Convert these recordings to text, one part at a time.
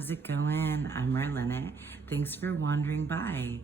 how's it going? I'm Marlene. Thanks for wandering by.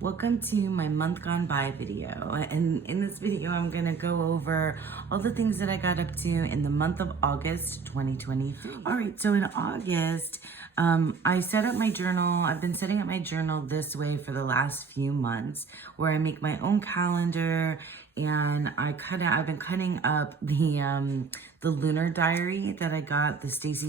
Welcome to my month gone by video. And in this video, I'm gonna go over all the things that I got up to in the month of August 2023. All right, so in August, I set up my journal. I've been setting up my journal this way for the last few months, where I make my own calendar and I've been cutting up the lunar diary that I got, the Stacey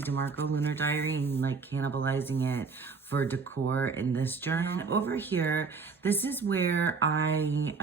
DeMarco lunar diary, and like cannibalizing it for decor in this journal. And over here, this is where I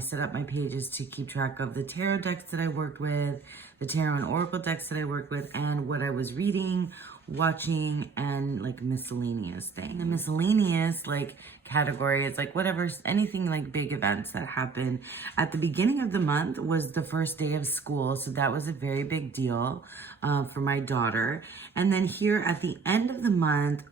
set up my pages to keep track of the tarot decks that I worked with, the tarot and oracle decks that I worked with, and what I was reading, watching, and like miscellaneous thing. The miscellaneous like category is like whatever, anything like big events that happen at the beginning of the month was the first day of school. So that was a very big deal for my daughter. And then here at the end of the month,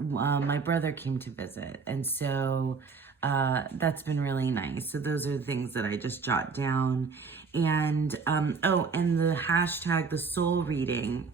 my brother came to visit. And so that's been really nice. So those are the things that I just jot down. And, and the hashtag, the soul reading,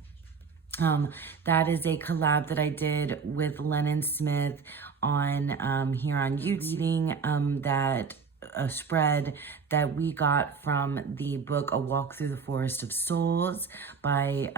that is a collab that I did with Lennon Smith on here on YouTube, reading that a spread that we got from the book A Walk Through the Forest of Souls by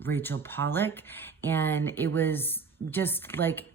Rachel Pollack, and it was just like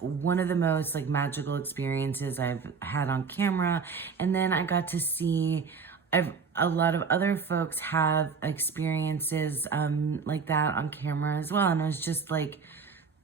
one of the most like magical experiences I've had on camera. And then I got to see a lot of other folks have experiences like that on camera as well, and it was just like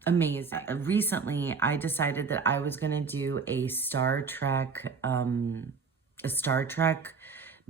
amazing. Recently, I decided that I was gonna do a Star Trek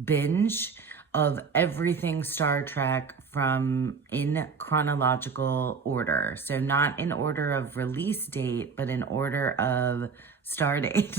binge of everything Star Trek from in chronological order. So not in order of release date, but in order of star date.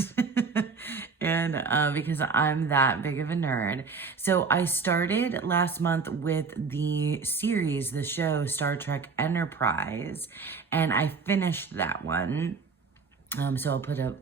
And because I'm that big of a nerd. So I started last month with the series, the show Star Trek Enterprise, and I finished that one. So I'll put up,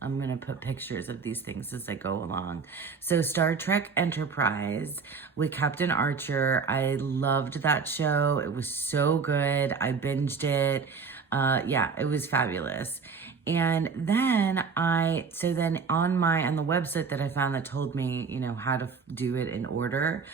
I'm going to put pictures of these things as I go along. So Star Trek Enterprise with Captain Archer. I loved that show. It was so good. I binged it. It was fabulous. And then on the website that I found that told me, how to do it in order,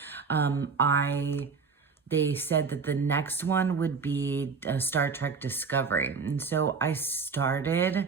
they said that the next one would be Star Trek Discovery. And so I started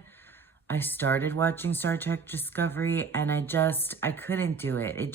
watching Star Trek Discovery, and I couldn't do it. It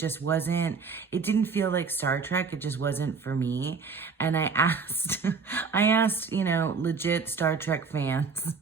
didn't feel like Star Trek. It just wasn't for me. And I asked, legit Star Trek fans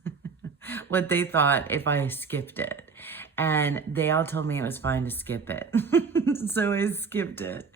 what they thought if I skipped it. And they all told me it was fine to skip it. So I skipped it.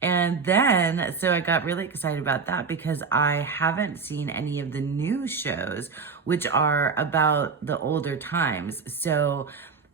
And then, so I got really excited about that because I haven't seen any of the new shows, which are about the older times. So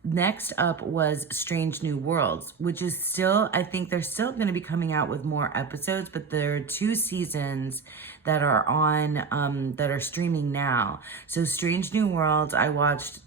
next up was Strange New Worlds, which is still, I think they're still going to be coming out with more episodes, but there are 2 seasons that are on, that are streaming now. So Strange New Worlds, I watched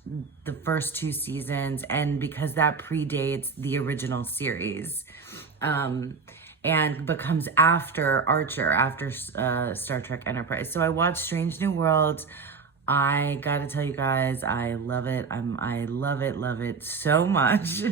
the first 2 seasons, and because that predates the original series, and becomes after Archer, after Star Trek Enterprise. So I watched Strange New Worlds. I gotta tell you guys, I love it. I love it so much.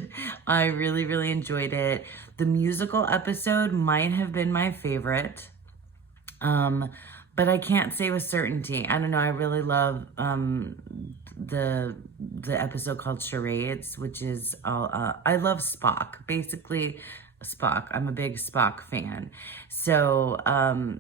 I really, really enjoyed it. The musical episode might have been my favorite, but I can't say with certainty. I don't know. I really love the episode called Charades, which is I love Spock. Basically, Spock. I'm a big Spock fan. So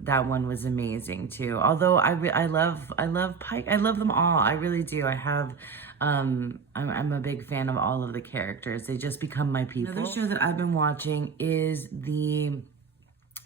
that one was amazing too. Although I love Pike. I love them all. I really do. I have I'm a big fan of all of the characters. They just become my people. Another show that I've been watching is it's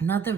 not a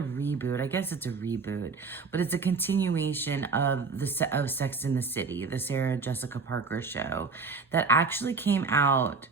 reboot. I guess it's a reboot, but it's a continuation of of Sex and the City, the Sarah Jessica Parker show that actually came out,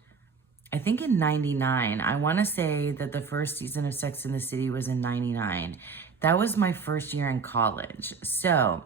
I think, in 99. I want to say that the first season of Sex and the City was in 99. That was my first year in college. So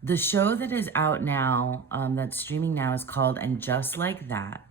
the show that is out now, that's streaming now, is called And Just Like That.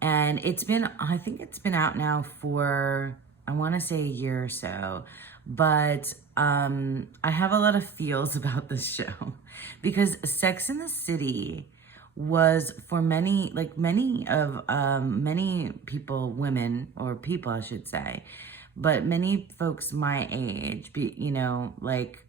And I think it's been out now for, I want to say a year or so. But I have a lot of feels about this show because Sex in the City was for many, like many people, women or people, I should say, but many folks my age, like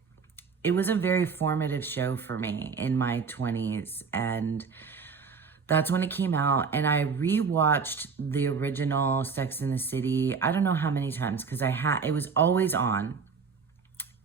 it was a very formative show for me in my 20s. And that's when it came out. And I rewatched the original Sex in the City, I don't know how many times, because it was always on.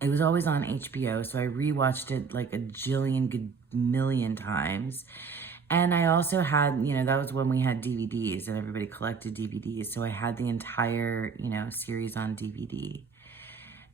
It was always on HBO, so I rewatched it like a million times. And I also had, that was when we had DVDs and everybody collected DVDs. So I had the entire, series on DVD.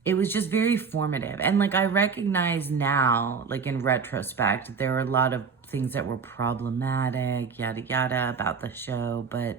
It was just very formative. And like I recognize now, like in retrospect, there were a lot of things that were problematic, yada yada, about the show, but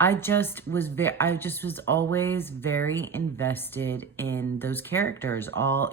I just was always very invested in those characters, all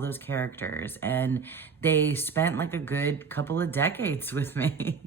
those characters, and they spent like a good couple of decades with me.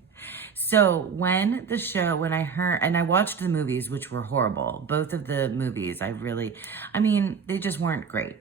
So when I heard, and I watched the movies, which were horrible, both of the movies, they just weren't great.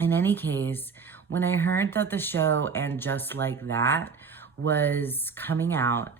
In any case, when I heard that the show And Just Like That was coming out,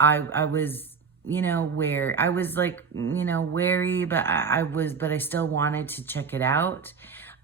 I was, I was like, wary, but but I still wanted to check it out.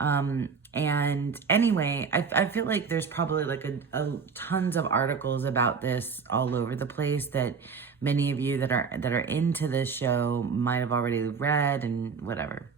And anyway, I feel like there's probably like a tons of articles about this all over the place that many of you that are into this show might have already read and whatever.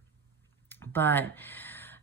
But,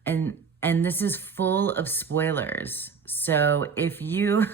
and this is full of spoilers. So if you,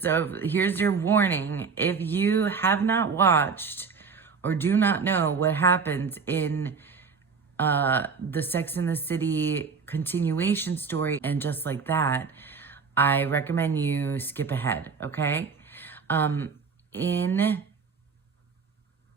so here's your warning. If you have not watched or do not know what happens in the Sex and the City continuation story And Just Like That, I recommend you skip ahead, okay? In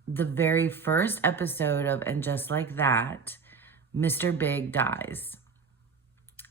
the very first episode of And Just Like That, Mr. Big dies.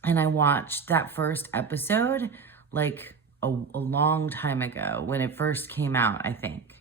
And I watched that first episode like a long time ago when it first came out, I think.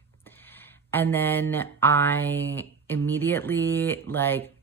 And then I immediately,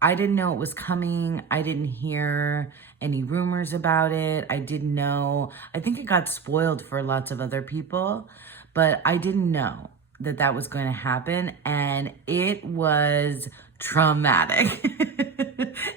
I didn't know it was coming. I didn't hear any rumors about it. I didn't know. I think it got spoiled for lots of other people, but I didn't know that was going to happen. And it was traumatic.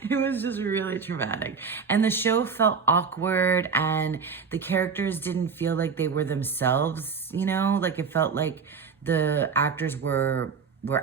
It was just really traumatic. And the show felt awkward and the characters didn't feel like they were themselves, like it felt like the actors were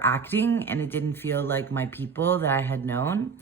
acting and it didn't feel like my people that I had known.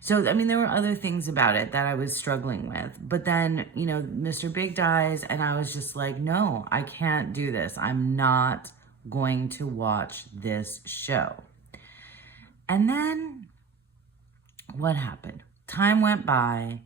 So, there were other things about it that I was struggling with. But then, Mr. Big dies and I was just like, no, I can't do this. I'm not going to watch this show. And then what happened? Time went by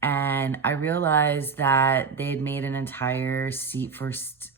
and I realized that they had made an entire first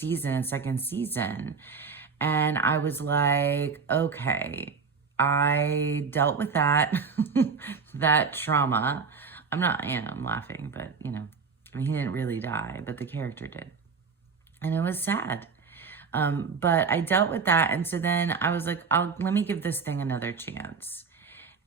season and second season. And I was like, okay, I dealt with that, that trauma. I'm not, I'm laughing, but he didn't really die, but the character did. And it was sad. But I dealt with that. And so then I was like, let me give this thing another chance.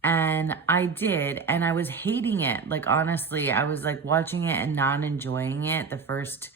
And I did. And I was hating it. Like, honestly, I was like watching it and not enjoying it the first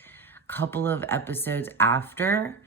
couple of episodes after.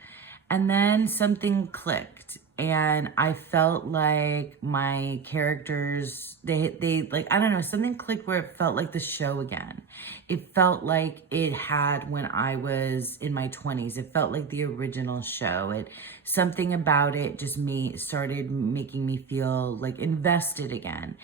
And then something clicked. And I felt like my characters, they like, I don't know, something clicked where it felt like the show again. It felt like it had when I was in my 20s. It felt like the original show. Something about it just started making me feel like invested again.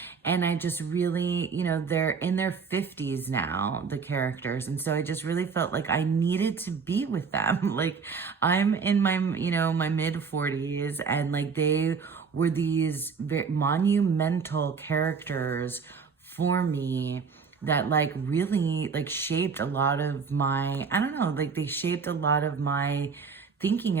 And I just really, they're in their 50s now, the characters. And so I just really felt like I needed to be with them. Like I'm in my, my mid 40s and like they were these very monumental characters for me that like really like shaped a lot of my, I don't know, like they shaped a lot of my thinking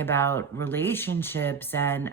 about relationships and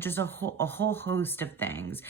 just a whole host of things,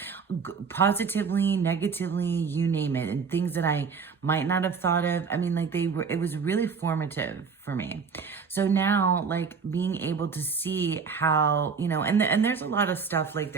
positively, negatively, you name it, and things that I might not have thought of. It was really formative for me. So now, like being able to see how, and there's a lot of stuff like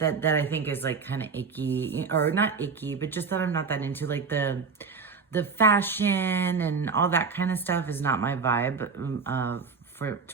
that I think is like kind of icky, or not icky, but just that I'm not that into. Like the fashion and all that kind of stuff is not my vibe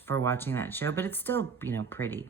for watching that show, but it's still, pretty.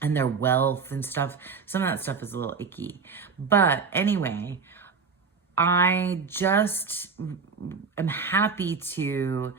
And their wealth and stuff, some of that stuff is a little icky. But anyway, I just am happy to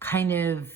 kind of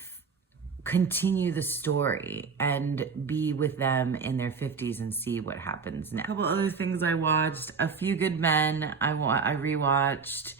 continue the story and be with them in their 50s and see what happens next. A couple other things I watched. A Few Good Men I rewatched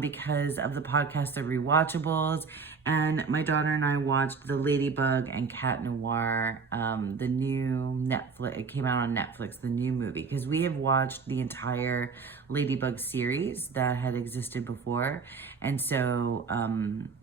because of the podcast of Rewatchables. And my daughter and I watched The Ladybug and Cat Noir, the new Netflix. It came out on Netflix, the new movie, because we have watched the entire Ladybug series that had existed before. And so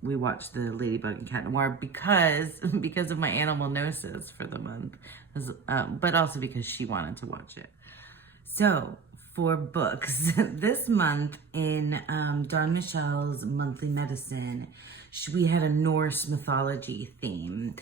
we watched the Ladybug and Cat Noir because of my animal gnosis for the month, but also because she wanted to watch it. So for books, this month in Dawn Michelle's Monthly Medicine, we had a Norse mythology theme.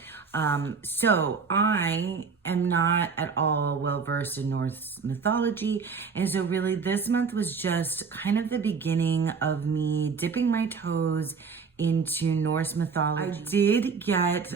So I am not at all well versed in Norse mythology. And so really this month was just kind of the beginning of me dipping my toes into Norse mythology. I did get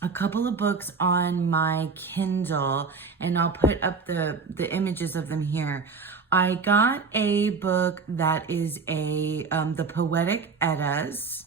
a couple of books on my Kindle, and I'll put up the images of them here. I got a book that is the Poetic Eddas,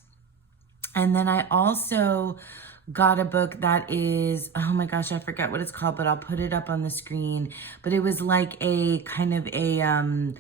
and then I also got a book that is, oh my gosh, I forget what it's called, but I'll put it up on the screen. But it was like a kind of a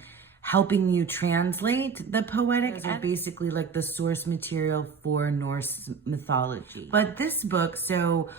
helping you translate the Poetic Eddas, basically like the source material for Norse mythology. But this book, so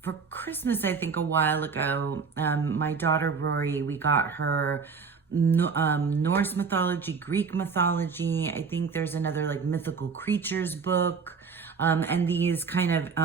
for Christmas, I think a while ago, my daughter Rory, we got her Norse mythology, Greek mythology. I think there's another like mythical creatures book, and these kind of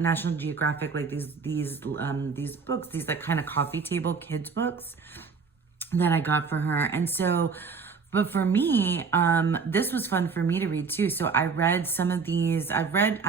National Geographic, like these books, these like kind of coffee table kids books that I got for her. And so, but for me, this was fun for me to read too. So I read some of these. I've read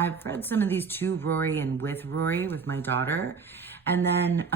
some of these to Rory and with Rory, with my daughter, and then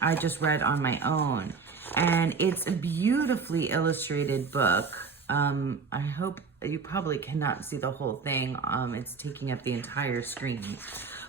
I just read on my own. And it's a beautifully illustrated book. I hope you probably cannot see the whole thing. It's taking up the entire screen.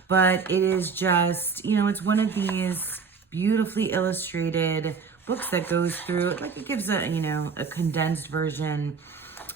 But it is just, it's one of these beautifully illustrated books that goes through, like it gives a condensed version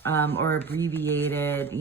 or abbreviated,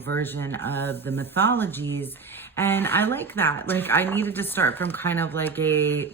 version of the mythologies. And I like that. Like I needed to start from kind of like a,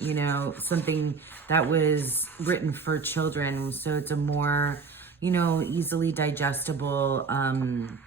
something that was written for children. So it's a more, easily digestible and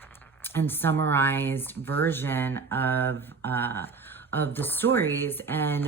summarized version of the stories. And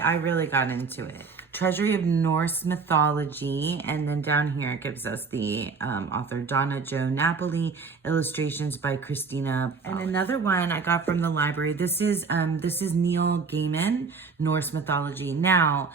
I really got into it. Treasury of Norse Mythology, and then down here it gives us the author Donna Jo Napoli, illustrations by Christina. And another one I got from the library. This is Neil Gaiman, Norse Mythology. Now,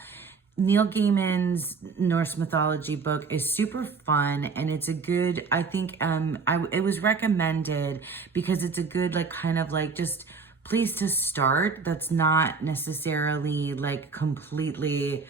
Neil Gaiman's Norse Mythology book is super fun, and it's a good, I think, it was recommended because it's a good, like, kind of like just place to start that's not necessarily like completely,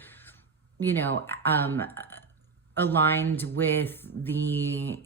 aligned with the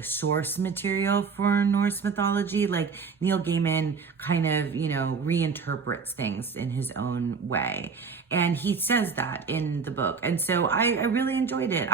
source material for Norse mythology. Like Neil Gaiman kind of, reinterprets things in his own way. And he says that in the book. And so I really enjoyed it.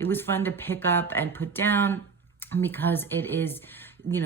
It was fun to pick up and put down because it is,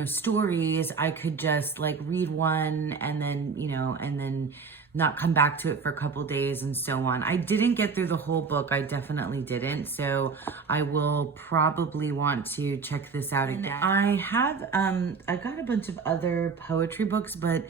stories. I could just like read one and then, and then not come back to it for a couple days and so on. I didn't get through the whole book. I definitely didn't. So I will probably want to check this out again. I have, I got a bunch of other poetry books, but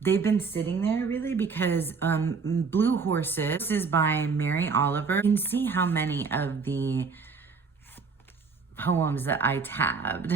they've been sitting there really because Blue Horses, this is by Mary Oliver. You can see how many of the poems that I tabbed.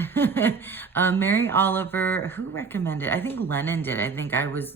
Mary Oliver, who recommended? I think Lennon did.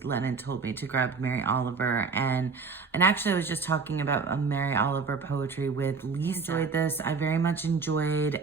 Lennon told me to grab Mary Oliver, and actually I was just talking about Mary Oliver poetry with Lisa. I enjoyed this. I very much enjoyed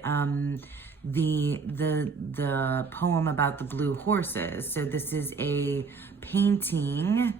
the poem about the blue horses. So this is a painting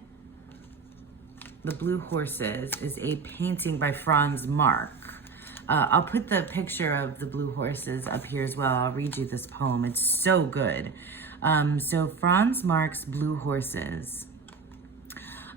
The Blue Horses is a painting by Franz Marc. I'll put the picture of the blue horses up here as well. I'll read you this poem. It's so good. So Franz Marc's Blue Horses.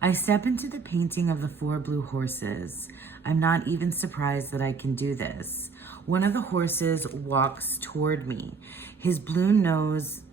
I step into the painting of the 4 blue horses. I'm not even surprised that I can do this. One of the horses walks toward me. His blue nose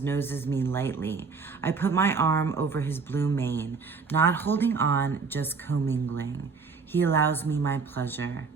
noses me lightly. I put my arm over his blue mane, not holding on, just commingling. He allows me my pleasure.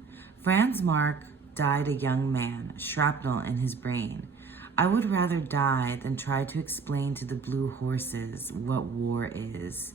Franz Marc died a young man, shrapnel in his brain. I would rather die than try to explain to the blue horses what war is.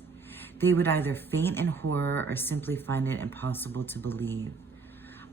They would either faint in horror or simply find it impossible to believe.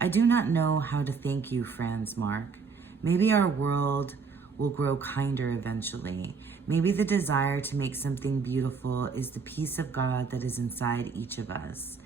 I do not know how to thank you, Franz Marc. Maybe our world will grow kinder eventually. Maybe the desire to make something beautiful is the peace of God that is inside each of us.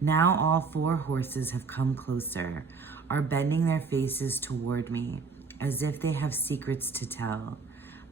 Now all 4 horses have come closer, are bending their faces toward me, as if they have secrets to tell.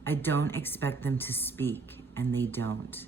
I don't expect them to speak, and they don't.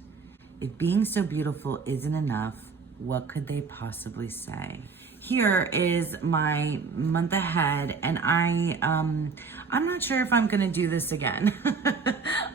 If being so beautiful isn't enough, what could they possibly say? Here is my month ahead, and I'm not sure if I'm gonna do this again.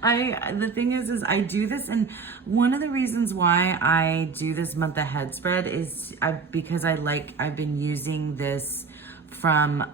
The thing is I do this, and one of the reasons why I do this month ahead spread is because I've been using this from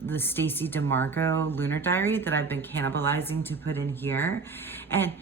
the Stacey DeMarco Lunar Diary that I've been cannibalizing to put in here, and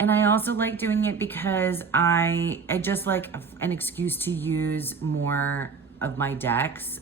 I also like doing it because I just like an excuse to use more of my decks.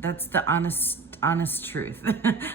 That's the honest truth.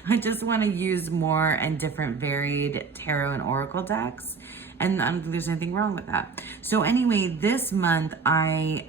I just want to use more and different varied tarot and oracle decks, and I don't think there's anything wrong with that. So anyway, this month I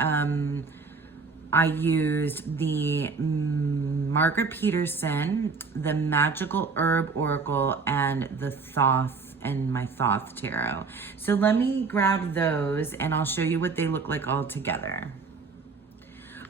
used the Margaret Peterson, the Magical Herb Oracle, and the Thoth and my Thoth Tarot. So let me grab those and I'll show you what they look like all together.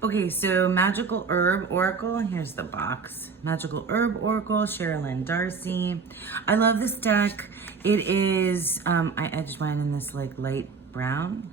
Okay, so Magical Herb Oracle, here's the box. Magical Herb Oracle, Sherilyn Darcy. I love this deck. It is, I edged mine in this like light brown.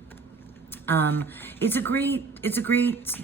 It's a great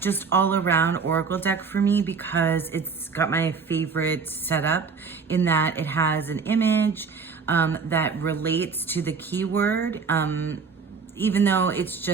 just all around oracle deck for me because it's got my favorite setup in that it has an image that relates to the keyword. Even though it's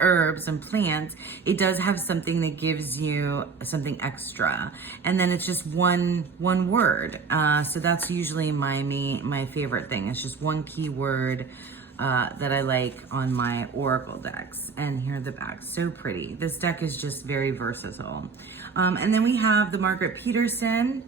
herbs and plants, it does have something that gives you something extra, and then it's just one word. So that's usually my favorite thing. It's just one keyword that I like on my oracle decks. And here are the backs, so pretty. This deck is just very versatile. And then we have the Margaret Peterson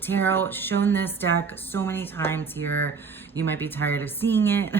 Tarot. Shown this deck so many times here. You might be tired of seeing it.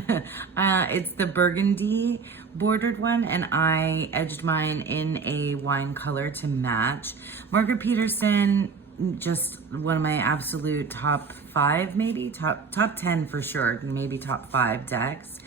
It's the burgundy bordered one, and I edged mine in a wine color to match. Margaret Peterson, just one of my absolute top 5, maybe top 10 for sure, maybe top 5 decks.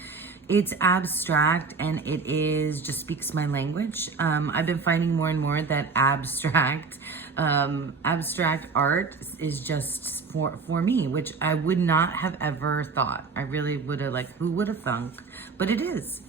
It's abstract, and it just speaks my language. I've been finding more and more that abstract art is just for me, which I would not have ever thought. I really would have, like, who would have thunk? But it is.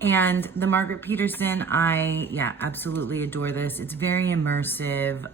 And the Margaret Peterson, I absolutely adore this. It's very immersive.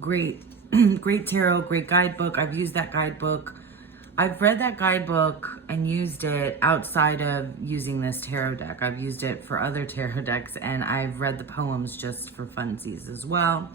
Great tarot, great guidebook. I've used that guidebook. I've read that guidebook and used it outside of using this tarot deck. I've used it for other tarot decks, and I've read the poems just for funsies as well.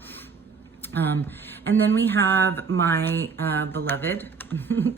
And then we have my beloved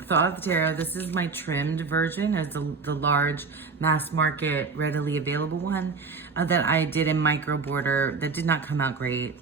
Thoth Tarot. This is my trimmed version. It's the large mass market readily available one that I did in micro border that did not come out great,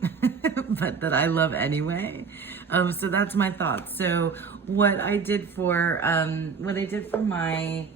but that I love anyway. So that's my thoughts. So what I did for my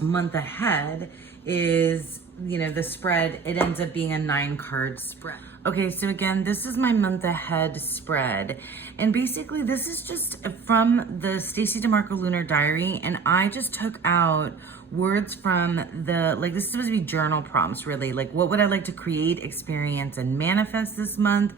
month ahead is, the spread, it ends up being a 9-card spread. Okay, so again, this is my month ahead spread. And basically this is just from the Stacey DeMarco Lunar Diary, and I just took out words from this is supposed to be journal prompts, really. Like, what would I like to create, experience, and manifest this month?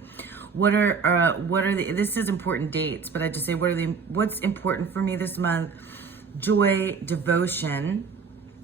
This is important dates, but I just say, what's important for me this month? Joy, devotion,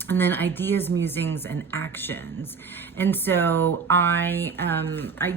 and then ideas, musings, and actions. And so I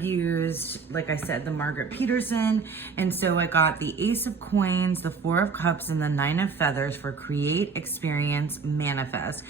used, like I said, the Margaret Peterson. And so I got the Ace of Coins, the Four of Cups, and the Nine of Feathers for create, experience, manifest.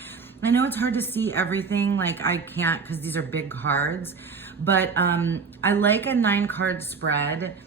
I know it's hard to see everything, like I can't because these are big cards, but I like a 9-card spread.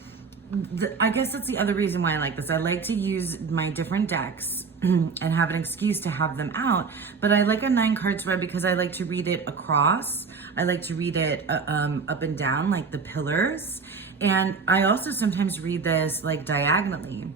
I guess that's the other reason why I like this. I like to use my different decks and have an excuse to have them out. But I like a 9-card spread because I like to read it across. I like to read it up and down, like the pillars. And I also sometimes read this like diagonally.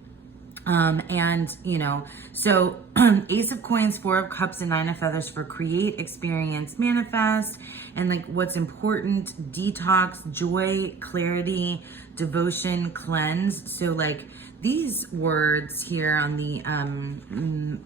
And you know, so Ace of Coins, Four of Cups, and Nine of Feathers for create, experience, manifest, and like what's important, detox, joy, clarity, devotion, cleanse. So like these words here on the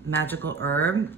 magical herb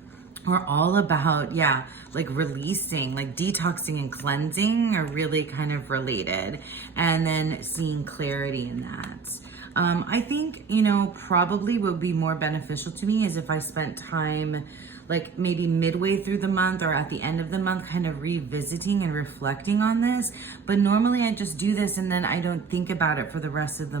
are all about, yeah, like releasing, like detoxing and cleansing are really kind of related. And then seeing clarity in that. I think, you know, probably would be more beneficial to me is if I spent time like maybe midway through the month or at the end of the month kind of revisiting and reflecting on this. But normally I just do this and then I don't think about it for the rest of the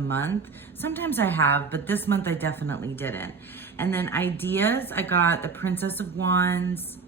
month. Sometimes I have, but this month I definitely didn't. And then ideas, I got the Princess of Wands,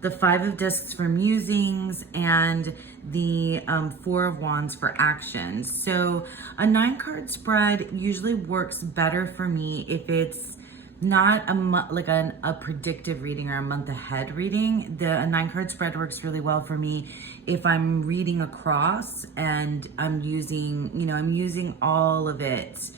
the Five of Discs for musings, and the Four of Wands for actions. So a 9-card spread usually works better for me if it's not a predictive reading or a month ahead reading. A 9-card spread works really well for me if I'm reading across and I'm using all of it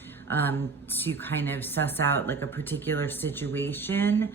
to kind of suss out like a particular situation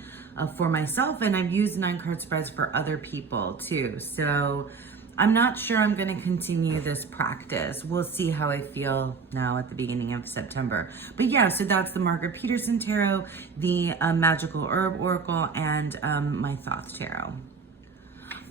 for myself. And I've used 9-card spreads for other people too. So I'm not sure I'm going to continue this practice. We'll see how I feel now at the beginning of September. But yeah, so that's the Margaret Peterson Tarot, the Magical Herb Oracle, and my Thoth Tarot.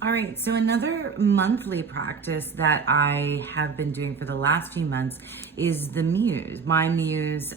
All right, so another monthly practice that I have been doing for the last few months is the Muse, my Muse,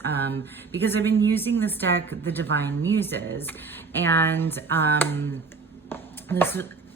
because I've been using this deck, the Divine Muses, and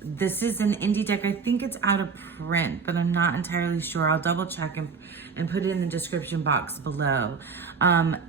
this is an indie deck. I think it's out of print, but I'm not entirely sure. I'll double check and put it in the description box below.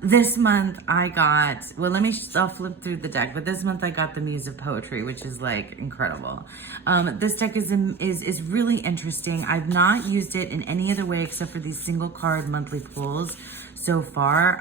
This month I got, I'll flip through the deck, but this month I got the Muse of Poetry, which is like incredible. This deck is really interesting. I've not used it in any other way except for these single card monthly pulls so far.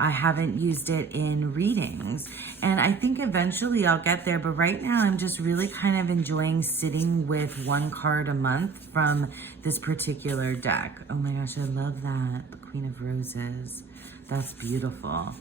I haven't used it in readings, and I think eventually I'll get there, but right now I'm just really kind of enjoying sitting with 1 card a month from this particular deck. Oh my gosh, I love that. The Queen of Roses. That's beautiful.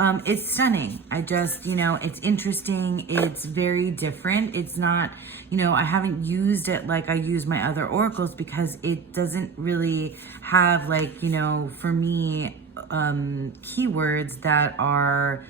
It's stunning. I just, it's interesting. It's very different. It's not, I haven't used it like I use my other oracles because it doesn't really have like, for me, keywords that are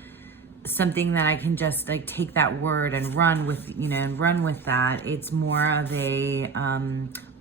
something that I can just like take that word and run with, and run with that. It's more of a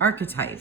archetype,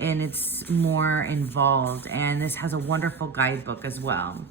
and it's more involved. And this has a wonderful guidebook as well.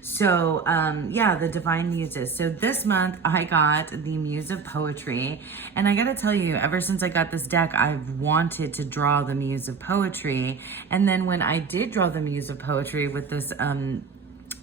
So, yeah, the Divine Muses. So this month I got the Muse of Poetry. And I gotta tell you, ever since I got this deck, I've wanted to draw the Muse of Poetry. And then when I did draw the Muse of Poetry with this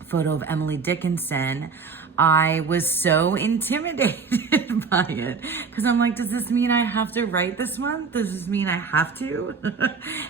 photo of Emily Dickinson, I was so intimidated by it. Because I'm like, does this mean I have to write this month? Does this mean I have to?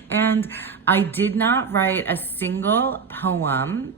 And I did not write a single poem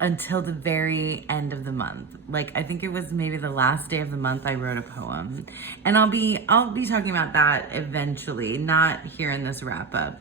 until the very end of the month. Like, I think it was maybe the last day of the month I wrote a poem. And I'll be talking about that eventually, not here in this wrap up.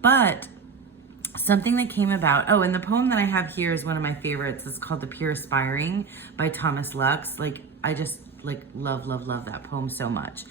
But something that came about, and the poem that I have here is one of my favorites. It's called The Pure Aspiring by Thomas Lux. Like, I just love that poem so much.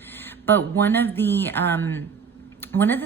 But one of the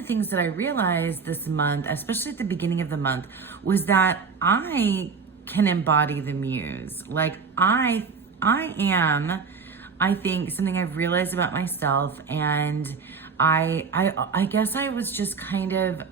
things that I realized this month, especially at the beginning of the month, was that I can embody the muse. Like I am, I think, something I've realized about myself, and I guess I was just kind of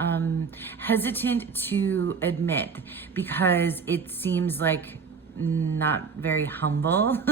hesitant to admit, because it seems like not very humble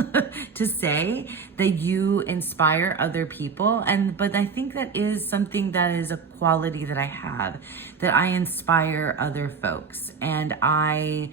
to say that you inspire other people. But I think that is something that is a quality that I have, that I inspire other folks. And I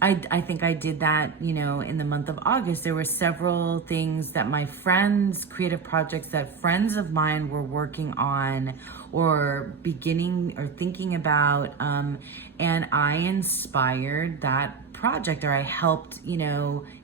think I did that, in the month of August. There were several things that my friends, creative projects that friends of mine were working on or beginning or thinking about. And I inspired that project, or I helped,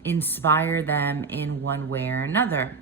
inspire them in one way or another.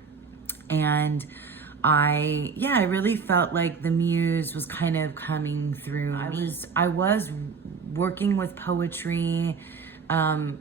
And I really felt like the muse was kind of coming through me. I was working with poetry, on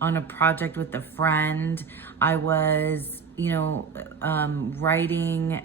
a project with a friend. I was, writing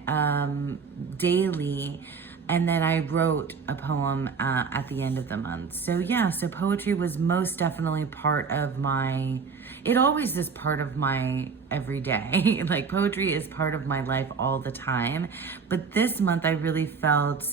daily, and then I wrote a poem at the end of the month. So poetry was most definitely part of it always is part of my everyday. Like, poetry is part of my life all the time. But this month I really felt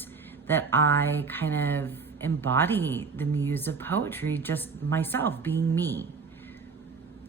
that I kind of embody the muse of poetry, just myself being me.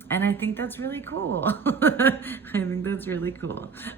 And I think that's really cool.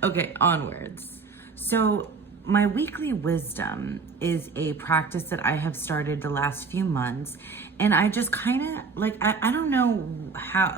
Okay, onwards. So my weekly wisdom is a practice that I have started the last few months. And I just kind of I don't know how,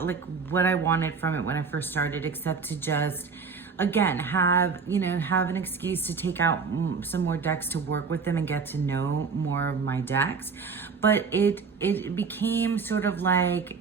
what I wanted from it when I first started, except to just, again, have an excuse to take out some more decks, to work with them and get to know more of my decks. But it became sort of like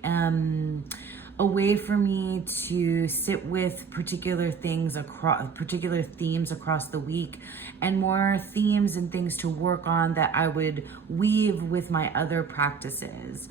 a way for me to sit with particular themes across the week, and more themes and things to work on that I would weave with my other practices.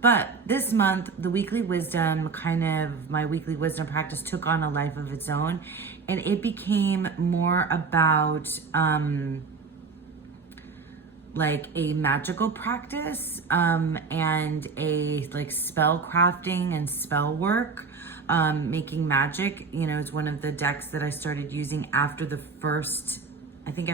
But this month, my weekly wisdom practice took on a life of its own, and it became more about like a magical practice, and a spell crafting and spell work. Making magic, is one of the decks that I started using after the first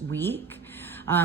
week.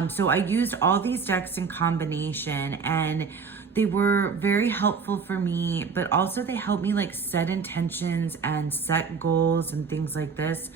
So I used all these decks in combination, and they were very helpful for me, but also they helped me set intentions and set goals and things like this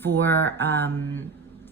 for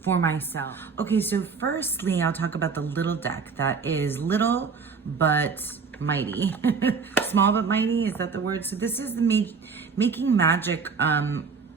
myself. Okay, so firstly, I'll talk about the little deck that is little but mighty. Small but mighty, is that the word? So this is the Making Magic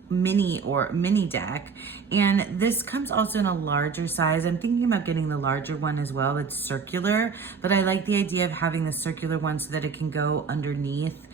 mini deck, and this comes also in a larger size. I'm thinking about getting the larger one as well. It's circular, but I like the idea of having the circular one so that it can go underneath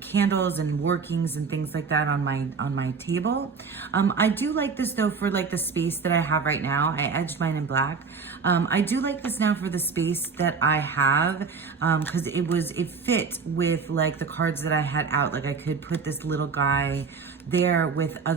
candles and workings and things like that on my table. I do like this though for the space that I have right now. I edged mine in black. I do like this now for the space that I have, because it fit with the cards that I had out. I could put this little guy there with all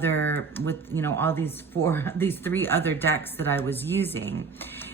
these three other decks that I was using.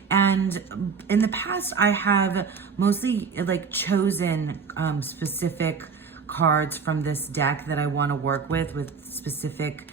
And in the past, I have mostly chosen specific cards from this deck that I want to work with specific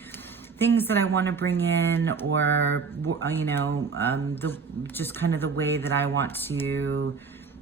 things that I want to bring in, or just kind of the way that I want to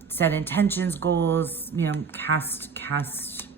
set intentions, goals, cast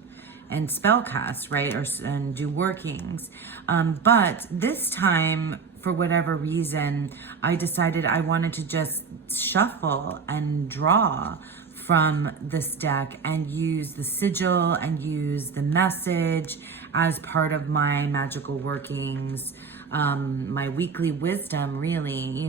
and spell cast, right, and do workings. But this time, for whatever reason, I decided I wanted to just shuffle and draw from this deck and use the sigil and use the message as part of my magical workings, my weekly wisdom, really,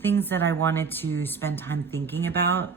things that I wanted to spend time thinking about,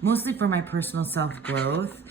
mostly for my personal self-growth,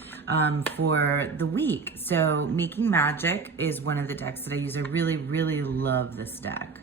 for the week. So Making Magic is one of the decks that I use. I really, really love this deck.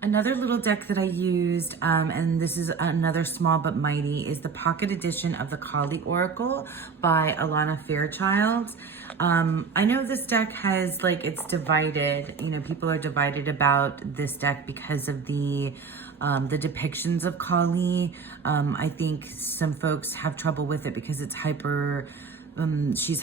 Another little deck that I used, and this is another small but mighty, is the pocket edition of the Kali Oracle by Alana Fairchild. I know this deck has, it's divided. People are divided about this deck because of the depictions of Kali. I think some folks have trouble with it because it's hyper she's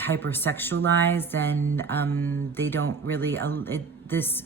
hypersexualized, and they don't really these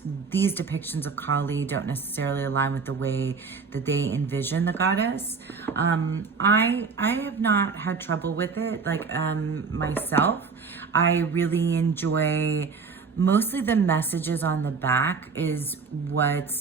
depictions of Kali don't necessarily align with the way that they envision the goddess. I have not had trouble with it, like myself. I really enjoy mostly the messages on the back is what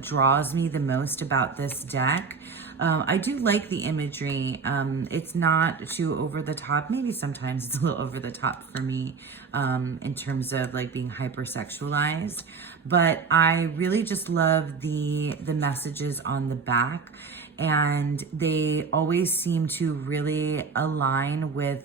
draws me the most about this deck. I do like the imagery. It's not too over the top. Maybe sometimes it's a little over the top for me in terms of like being hypersexualized. But I really just love the messages on the back, and they always seem to really align with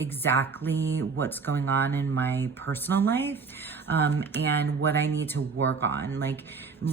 exactly what's going on in my personal life and what I need to work on. Like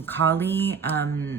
Kali,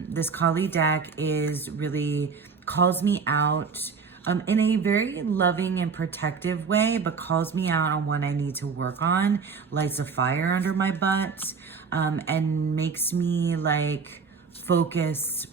this Kali deck is really calls me out in a very loving and protective way, but calls me out on what I need to work on, lights a fire under my butt, and makes me like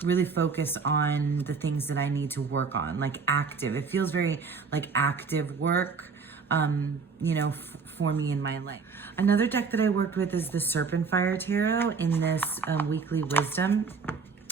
really focus on the things that I need to work on, like active. It feels very like active work, for me in my life. Another deck that I worked with is the Serpentfire Tarot in this weekly wisdom.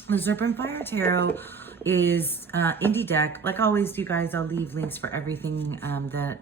The Serpentfire Tarot is indie deck. Like always, you guys, I'll leave links for everything that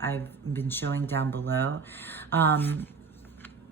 I've been showing down below.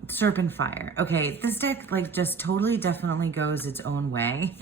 Serpentfire. Okay, this deck like just totally definitely goes its own way.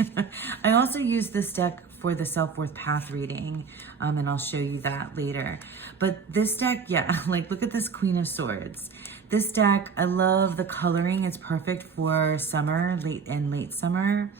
I also use this deck for the self-worth path reading, and I'll show you that later. But this deck, yeah, like look at this Queen of Swords. This deck, I love the coloring. It's perfect for summer, late summer.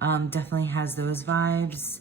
Definitely has those vibes.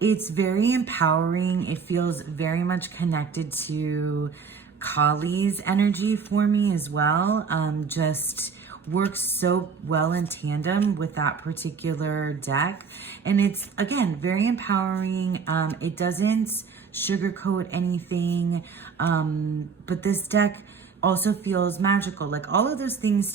It's very empowering. It feels very much connected to Kali's energy for me as well. Just works so well in tandem with that particular deck. And it's, again, very empowering. It doesn't sugarcoat anything. But this deck also feels magical. Like all of those things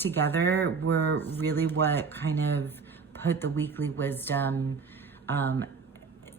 together were really what kind of put the weekly wisdom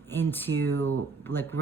into like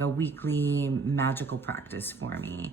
a weekly magical practice for me.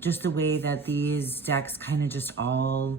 Just the way that these decks kind of just all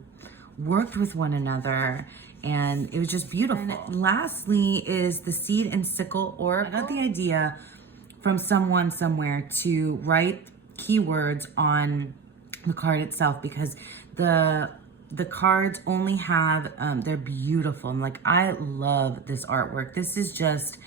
worked with one another, and it was just beautiful. And lastly is the Seed and Sickle Oracle. I got the idea from someone somewhere to write keywords on the card itself, because the cards only have they're beautiful, and like I love this artwork. This is just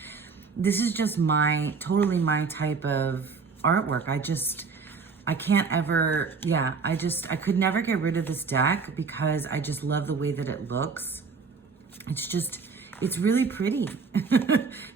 totally my type of artwork. I can't ever, I could never get rid of this deck because I just love the way that it looks. It's really pretty.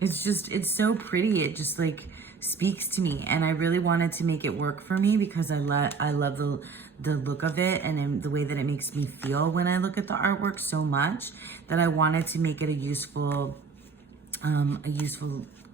It's so pretty. It just like speaks to me, and I really wanted to make it work for me because I love the look of it and the way that it makes me feel when I look at the artwork so much that I wanted to make it a useful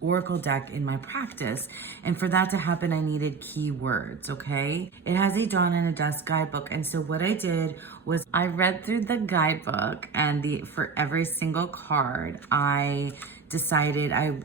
oracle deck in my practice. And for that to happen, I needed keywords, okay? It has a dawn and a dusk guidebook. And so what I did was I read through the guidebook, and for every single card, I decided I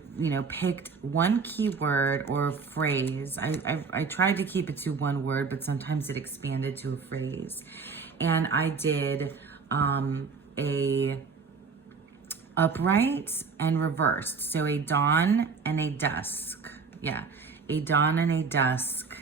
picked one keyword or phrase. I tried to keep it to one word, but sometimes it expanded to a phrase. And I did a upright and reversed. So a dawn and a dusk. Yeah, a dawn and a dusk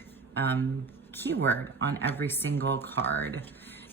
keyword on every single card.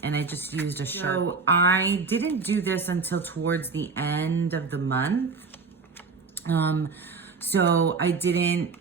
And I just used a sharp. So I didn't do this until towards the end of the month. So I didn't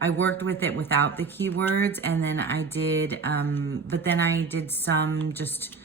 I worked with it without the keywords, and then I did, but then I did some just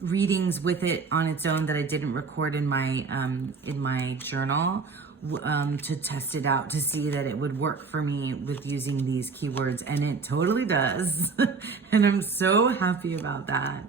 readings with it on its own that I didn't record in my journal to test it out to see that it would work for me with using these keywords, and it totally does. And I'm so happy about that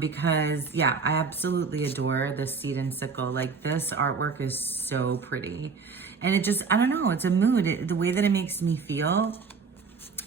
because yeah, I absolutely adore the Seed and Sickle. Like this artwork is so pretty, and it just, I don't know, it's a mood. The way that it makes me feel,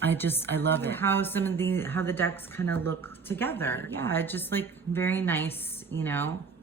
I love it. How the decks kind of look together. Yeah, just like very nice,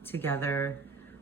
together.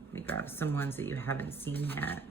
Let me grab some ones that you haven't seen yet.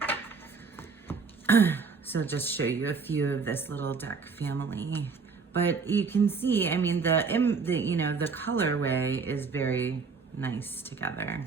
So just show you a few of this little deck family. But you can see, I mean, the you know, the colorway is very nice together,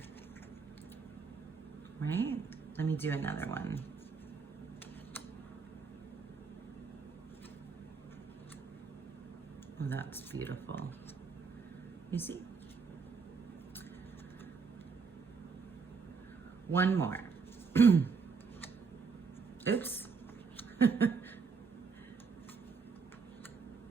right? Let me do another one. Oh, that's beautiful. You see? One more. Oops.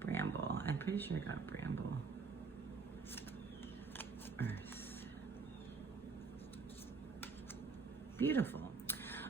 Bramble. I'm pretty sure I got bramble. Earth. Beautiful.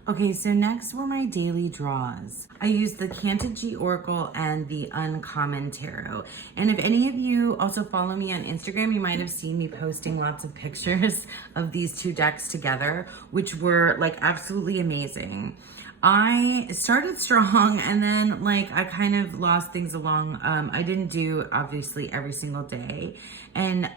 Okay, so next were my daily draws. I used the Canted G Oracle and the Uncommon Tarot. And if any of you also follow me on Instagram, you might have seen me posting lots of pictures of these two decks together, which were like absolutely amazing. I started strong and then like I kind of lost things along. I didn't do obviously every single day, and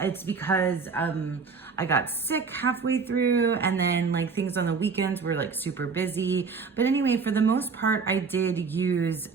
it's because I got sick halfway through, and then like things on the weekends were like super busy. But anyway, for the most part, I did use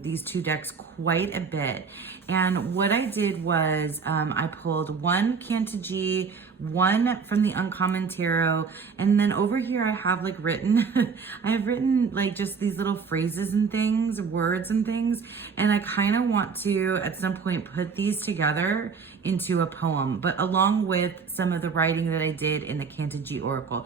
these two decks quite a bit. And what I did was I pulled one Canted G, one from the Uncommon Tarot, and then over here I have like written, I have written like just these little phrases and things, words and things, and I kind of want to at some point put these together into a poem, but along with some of the writing that I did in the Canted G Oracle.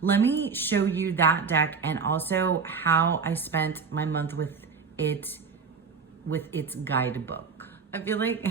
Let me show you that deck and also how I spent my month with its guidebook. I feel like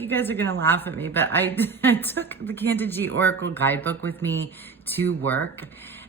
you guys are gonna laugh at me, but I took the Canted G Oracle guidebook with me to work,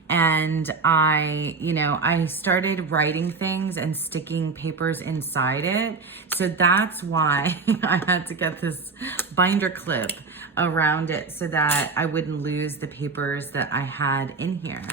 and I started writing things and sticking papers inside it. So that's why I had to get this binder clip around it so that I wouldn't lose the papers that I had in here.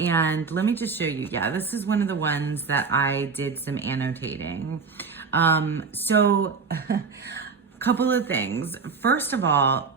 And let me just show you. Yeah, this is one of the ones that I did some annotating. So a couple of things. First of all,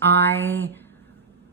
I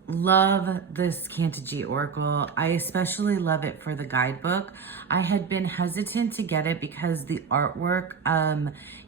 love this Canted G Oracle. I especially love it for the guidebook. I had been hesitant to get it because the artwork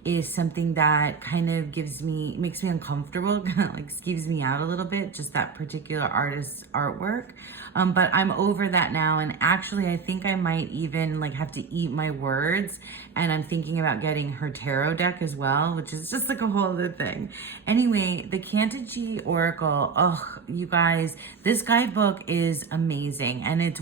is something that kind of makes me uncomfortable, kind of like skeeves me out a little bit, just that particular artist's artwork. But I'm over that now, and actually I think I might even like have to eat my words, and I'm thinking about getting her tarot deck as well, which is just like a whole other thing. Anyway, the Canted G Oracle, oh, you guys, this guidebook is amazing, and it's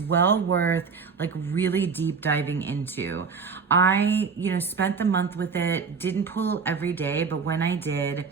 well worth like really deep diving into. I, spent the month with it, didn't pull every day, but when I did,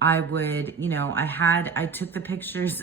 I would, I took the pictures,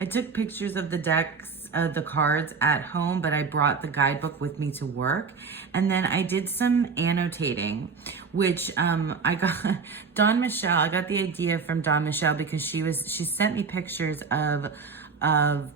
I took pictures of the decks, the cards at home, but I brought the guidebook with me to work. And then I did some annotating, which I got Dawn Michelle, I got the idea from Dawn Michelle because she sent me pictures of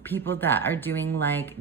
people that are doing like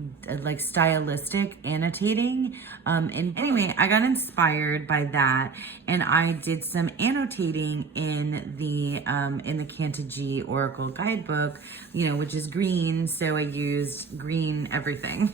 stylistic annotating. And anyway, I got inspired by that, and I did some annotating in the Canted G Oracle guidebook, which is green. So I used green everything.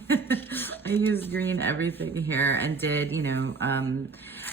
I used green everything here and did,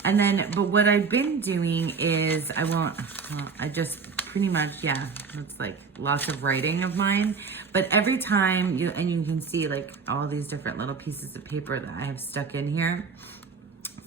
and then, but what I've been doing is I just pretty much, yeah, it's like lots of writing of mine. But every time you can see like all these different little pieces of paper that I have stuck in here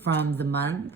from the month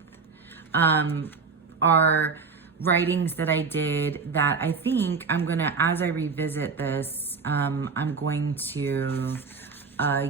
are writings that I did that I think I'm gonna, as I revisit this, I'm going to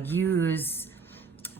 use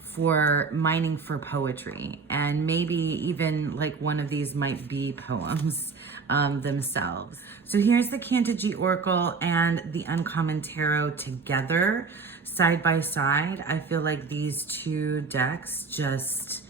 for mining for poetry, and maybe even like one of these might be poems themselves. So here's the Canted G Oracle and the Uncommon Tarot together, side by side. I feel like these two decks just,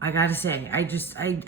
I gotta say, I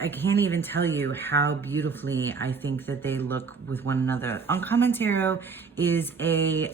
can't even tell you how beautifully I think that they look with one another. Uncommon Tarot is a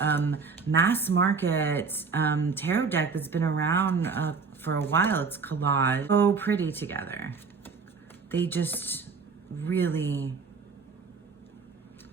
mass market tarot deck that's been around for a while. It's collage. So pretty together. They just really,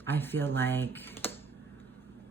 I feel like,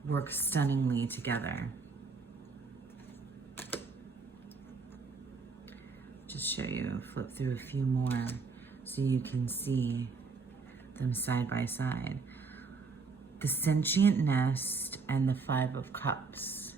work stunningly together. just show you, flip through a few more so you can see them side by side. The sentient nest and the 5 of cups.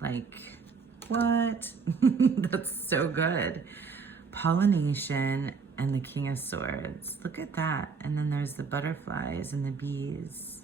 Like, what? That's so good. Pollination and the King of Swords. Look at that. And then there's the butterflies and the bees.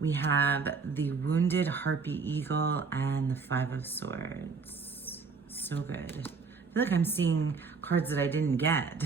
We have the wounded harpy eagle and the 5 of swords. So good. I feel like I'm seeing cards that I didn't get.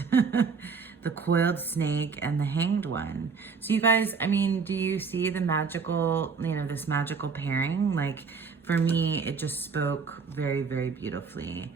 The coiled snake and the hanged one. So you guys, I mean, do you see the magical, you know, this magical pairing? Like, for me, it just spoke very, very beautifully.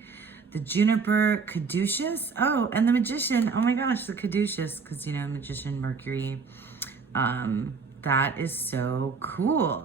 The juniper caduceus. Oh, and the magician. Oh my gosh, the caduceus, because, you know, magician Mercury. That is so cool.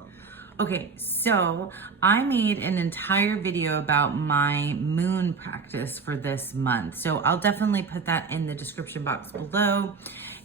Okay, so I made an entire video about my moon practice for this month. So I'll definitely put that in the description box below.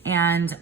And,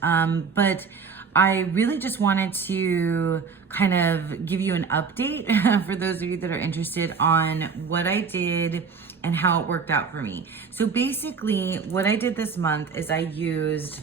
but I really just wanted to kind of give you an update for those of you that are interested on what I did and how it worked out for me. So basically what I did this month is I used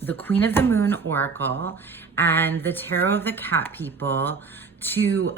the Queen of the Moon Oracle and the Tarot of the Cat People to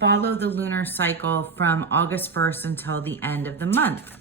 follow the lunar cycle from August 1st until the end of the month.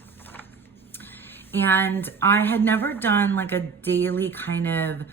And I had never done like a daily kind of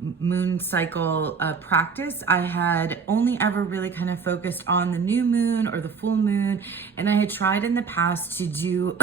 moon cycle practice. I had only ever really kind of focused on the new moon or the full moon. And I had tried in the past to do,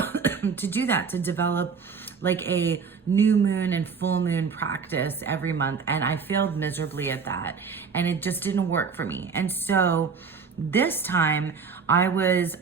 to do that, to develop like a new moon and full moon practice every month. And I failed miserably at that. And it just didn't work for me. And so this time I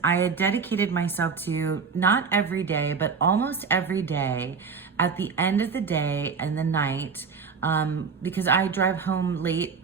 had dedicated myself to not every day, but almost every day at the end of the day and the night, because I drive home late.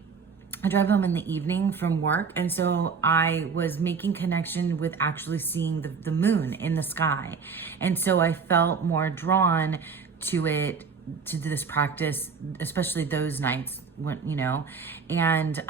I drive home in the evening from work. And so I was making connection with actually seeing the moon in the sky. And so I felt more drawn to it, to this practice, especially those nights when, you know, and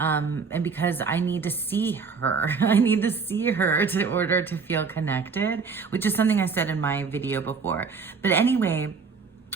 because I need to see her, I need to see her in order to feel connected, which is something I said in my video before. But anyway,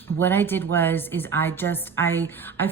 what I did is I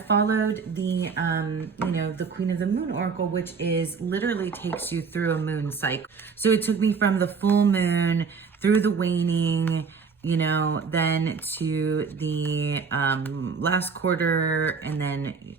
followed the, you know, the Queen of the Moon Oracle, which is literally takes you through a moon cycle. So it took me from the full moon through the waning, you know, then to the last quarter, and then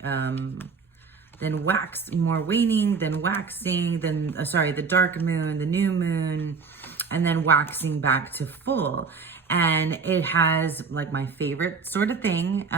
more waning, then waxing, then, the dark moon, the new moon, and then waxing back to full. And it has like my favorite sort of thing,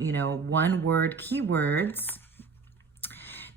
you know, 1-word keywords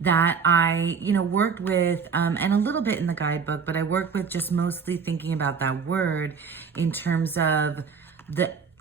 that I, you know, worked with, and a little bit in the guidebook, but I worked with just mostly thinking about that word in terms of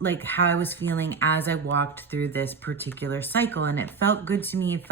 like how I was feeling as I walked through this particular cycle. And it felt good to me. It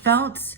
felt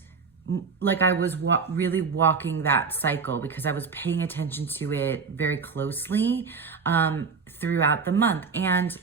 like I was really walking that cycle because I was paying attention to it very closely throughout the month. And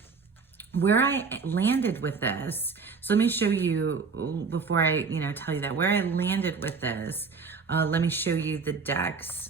where I landed with this, so let me show you, before I, you know, tell you that, where I landed with this, let me show you the decks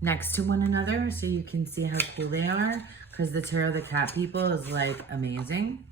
next to one another so you can see how cool they are, because the Tarot of the Cat People is like amazing.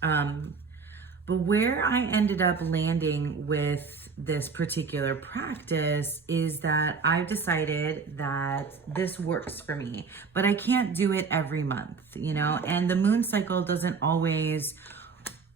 But where I ended up landing with this particular practice is that I've decided that this works for me, but I can't do it every month, you know, and the moon cycle doesn't always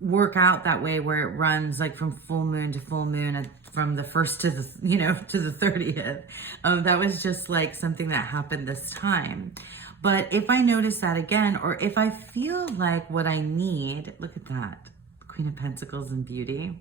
work out that way, where it runs like from full moon to full moon, from the 1st to the, you know, to the 30th. That was just like something that happened this time. But if I notice that again, or if I feel like what I need, look at that. Queen of Pentacles and Beauty.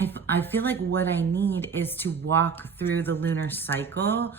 If I feel like what I need is to walk through the lunar cycle,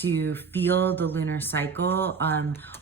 to feel the lunar cycle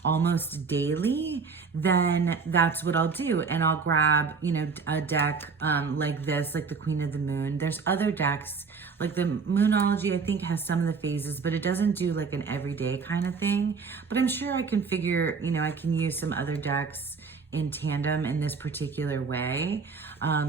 almost daily, then that's what I'll do. And I'll grab, you know, a deck like this, like the Queen of the Moon. There's other decks, like the Moonology, I think, has some of the phases, but it doesn't do like an everyday kind of thing. But I'm sure I can figure, you know, I can use some other decks in tandem in this particular way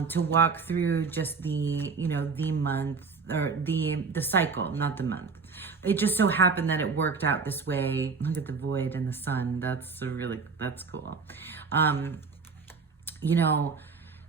to walk through just the, you know, the month or the cycle, not the month. It just so happened that it worked out this way. Look at the void and the sun. That's cool. You know,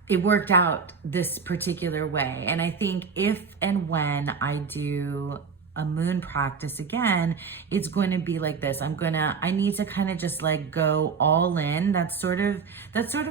it worked out this particular way. And I think if and when I do a moon practice again, it's going to be like this. I need to kind of just like go all in. That's sort of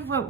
what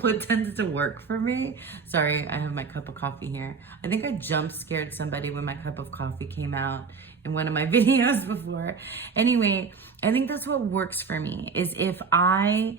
what tends to work for me. Sorry, I have my cup of coffee here. I think I jump scared somebody when my cup of coffee came out in one of my videos before. Anyway, I think that's what works for me, is if I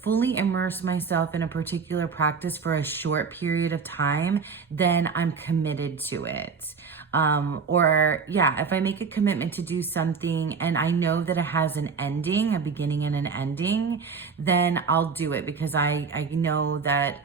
fully immerse myself in a particular practice for a short period of time, then I'm committed to it. If I make a commitment to do something and I know that it has an ending, a beginning and an ending, then I'll do it, because I know that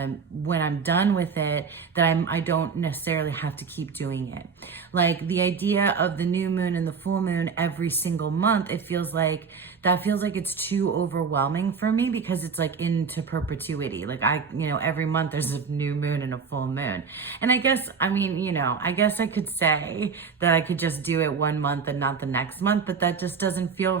when I'm done with it, that I don't necessarily have to keep doing it. Like the idea of the new moon and the full moon every single month, it feels like it's too overwhelming for me, because it's like into perpetuity. Like every month there's a new moon and a full moon. And I guess I could say that I could just do it one month and not the next month, but that just doesn't feel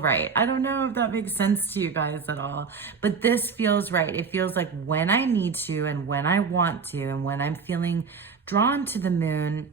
right. I don't know if that makes sense to you guys at all, but this feels right. It feels like when I need to and when I want to and when I'm feeling drawn to the moon,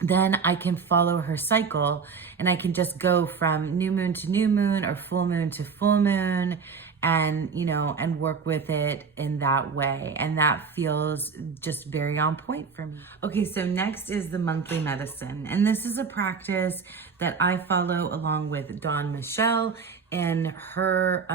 then I can follow her cycle and I can just go from new moon to new moon or full moon to full moon, and work with it in that way. And that feels just very on point for me. Okay, so next is the monthly medicine. And this is a practice that I follow along with Dawn Michelle and her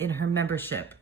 membership.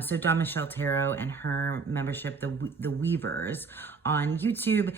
So Dawn Michelle Tarot and her membership, the Weavers on YouTube.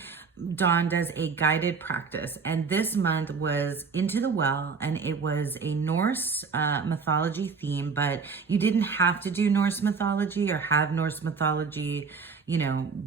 Dawn does a guided practice, and this month was Into the Well, and it was a Norse mythology theme, but you didn't have to do Norse mythology or have Norse mythology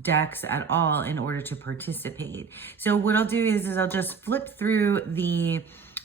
decks at all in order to participate. So what I'll do is I'll just flip through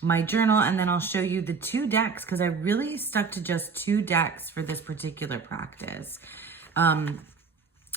my journal, and then I'll show you the 2 decks, because I really stuck to just 2 decks for this particular practice.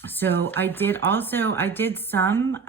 So I did some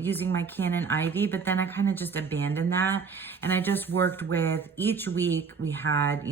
using my Canon Ivy, but then I kind of just abandoned that, and I just worked with each week. We had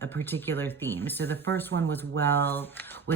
a particular theme. So the first one was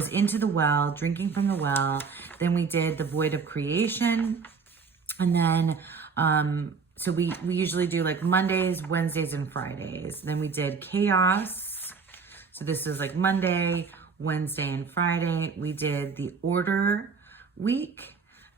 Into the Well, drinking from the well. Then we did the Void of Creation, and then so we usually do like Mondays, Wednesdays, and Fridays. Then we did Chaos. So this was like Monday, Wednesday, and Friday. We did the Order week.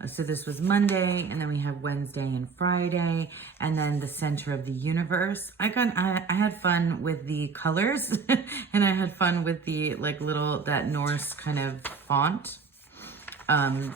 So this was Monday, and then we have Wednesday and Friday, and then the Center of the Universe. I had fun with the colors, and I had fun with the that Norse kind of font. And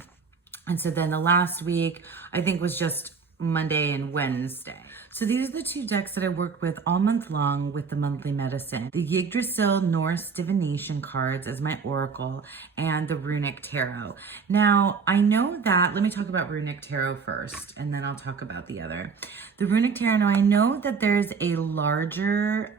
so then the last week, I think, was just Monday and Wednesday. So these are the 2 decks that I worked with all month long with the monthly medicine. The Yggdrasil Norse divination cards as my oracle, and the Runic Tarot. Now, I know that, let me talk about Runic Tarot first, and then I'll talk about the other. The Runic Tarot, now I know that there's a larger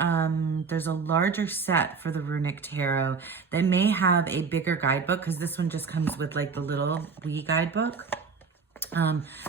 set for the Runic Tarot that may have a bigger guidebook, because this one just comes with like the little wee guidebook.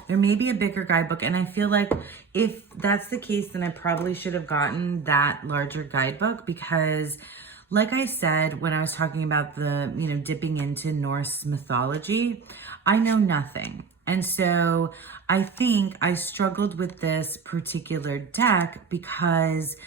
There may be a bigger guidebook, and I feel like if that's the case, then I probably should have gotten that larger guidebook, because like I said, when I was talking about the, dipping into Norse mythology, I know nothing. And so I think I struggled with this particular deck because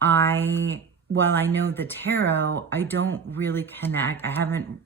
while I know the tarot, I don't really connect. I haven't,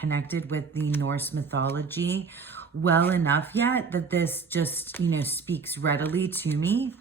connected with the Norse mythology well enough yet that this just, speaks readily to me.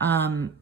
And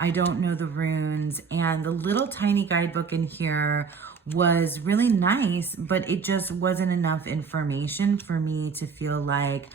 I don't know the runes, and the little tiny guidebook in here was really nice, but it just wasn't enough information for me to feel like,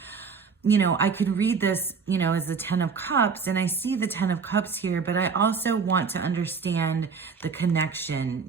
I could read this, as the 10 of Cups, and I see the 10 of Cups here, but I also want to understand the connection,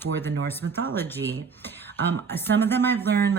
for the Norse mythology. Some of them I've learned,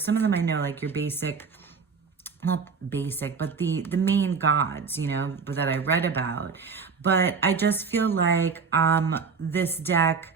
some of them I know, like your basic, not basic, but the main gods, that I read about. But I just feel like this deck,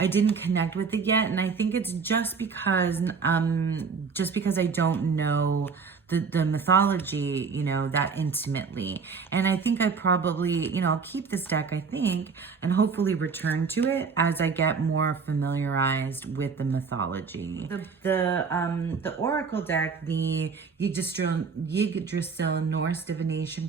I didn't connect with it yet, and I think it's just because I don't know the mythology, you know, that intimately. And I think I probably, you know, I'll keep this deck, I think, and hopefully return to it as I get more familiarized with the mythology. The Oracle deck, the Yggdrasil Norse divination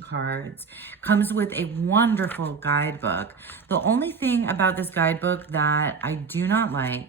cards, comes with a wonderful guidebook. The only thing about this guidebook that I do not like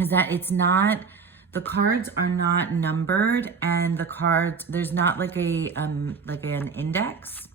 is that it's not, the cards are not numbered, and the cards, there's not like an index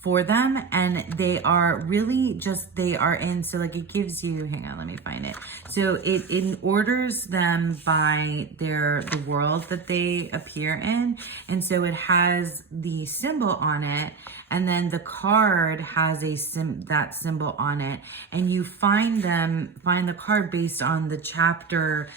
for them, and they are really just, they are in, so like it gives you, hang on, let me find it. So it orders them by the world that they appear in, and so it has the symbol on it, and then the card has that symbol on it, and you find the card based on the chapter,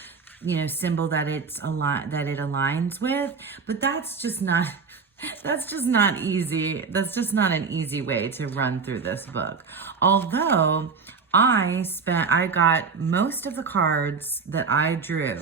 you know, symbol that it aligns with. But that's just not easy. That's just not an easy way to run through this book. Although I got most of the cards that I drew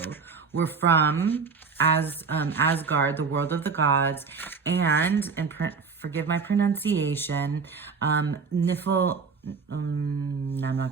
were from Asgard, the world of the gods, and forgive my pronunciation, I'm not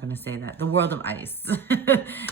going to say that, the world of ice.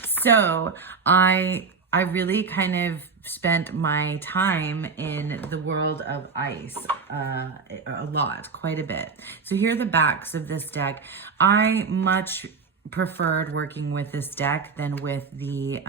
So I really kind of spent my time in the world of ice a lot, quite a bit. So here are the backs of this deck. I much preferred working with this deck than with the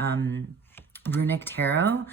Runic Tarot.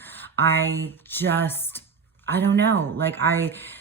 I don't know, like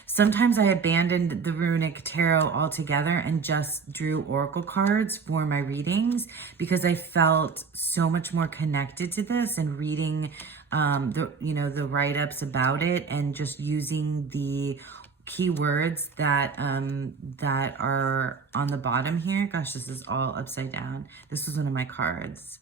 sometimes I abandoned the Runic Tarot altogether and just drew oracle cards for my readings because I felt so much more connected to this, and reading the write-ups about it and just using the keywords that are on the bottom here. Gosh, this is all upside down. This was one of my cards,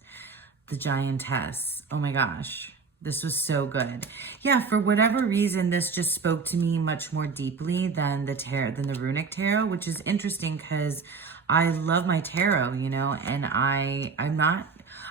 the Giantess. Oh my gosh. This was so good. Yeah, for whatever reason, this just spoke to me much more deeply than the Runic Tarot, which is interesting because I love my tarot, you know, and I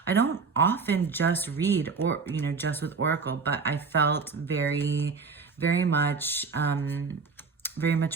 don't often just read or, you know, just with Oracle, but I felt very, very much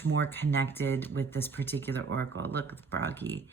more connected with this particular Oracle. Look at the Bragi.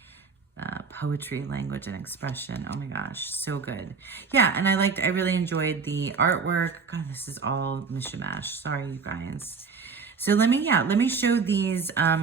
Poetry, language, and expression. Oh my gosh, so good. Yeah, and I really enjoyed the artwork. God, this is all mishmash. Sorry, you guys. So let me show these, let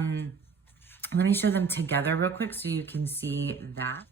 me show them together real quick so you can see that.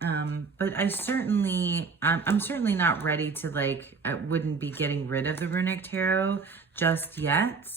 But I'm certainly not ready to I wouldn't be getting rid of the Runic Tarot just yet,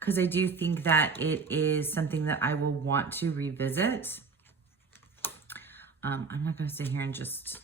because I do think that it is something that I will want to revisit. I'm not going to sit here and just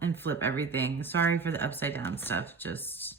and flip everything. Sorry for the upside down stuff. Just,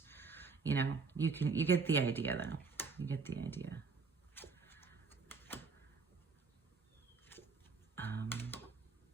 you know, you get the idea though. You get the idea.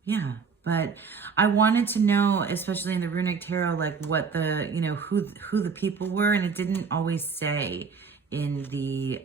Yeah, but I wanted to know, especially in the Runic Tarot, like what the, you know, who the people were, and it didn't always say in the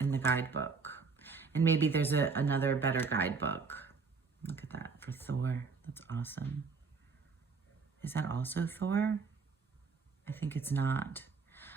guidebook. And maybe there's another better guidebook. Look at that for Thor. That's awesome. Is that also Thor? I think it's not.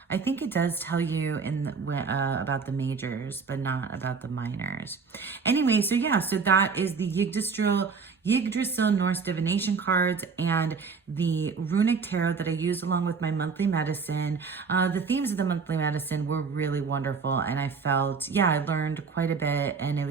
I think it does tell you about the majors, but not about the minors. Anyway, so yeah, so that is the Yggdrasil Norse divination cards and the Runic Tarot that I use along with my monthly medicine. The themes of the monthly medicine were really wonderful, and I felt, yeah, I learned quite a bit, and it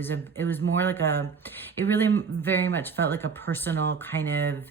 was more like it really very much felt like a personal kind of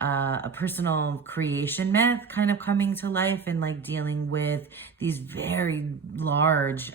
a personal creation myth kind of coming to life, and like dealing with these very large,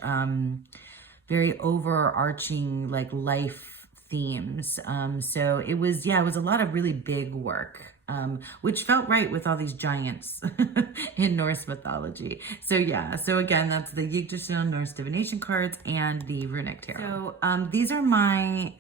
very overarching like life themes. So it was a lot of really big work, which felt right with all these giants in Norse mythology. So yeah, so again, that's the Yggdrasil Norse divination cards and the Runic Tarot. So these are my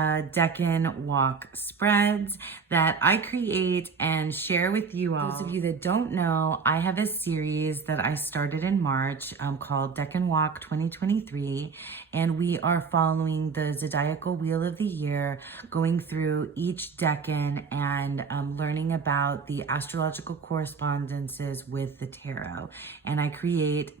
Deccan walk spreads that I create and share with you all. Those of you that don't know, I have a series that I started in March called Deccan Walk 2023, and we are following the Zodiacal Wheel of the Year, going through each Deccan and learning about about the astrological correspondences with the tarot. And I create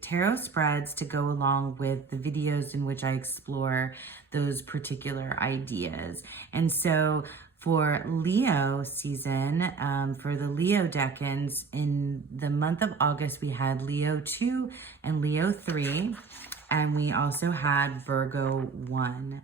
tarot spreads to go along with the videos in which I explore those particular ideas. And so for Leo season, for the Leo decans, in the month of August, we had Leo 2 and Leo 3. And we also had Virgo 1.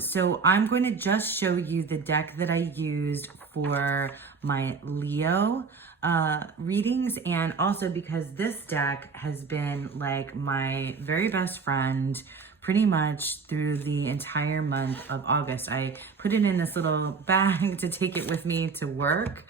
So I'm going to just show you the deck that I used for my Leo readings. And also because this deck has been like my very best friend pretty much through the entire month of August. I put it in this little bag to take it with me to work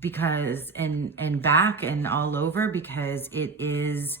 because, and back and all over, because it is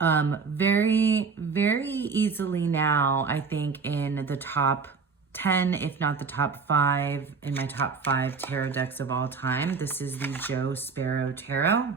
very, very easily now, I think, in the top 10, if not the top 5, in my top 5 tarot decks of all time. This is the Joe Sparrow Tarot.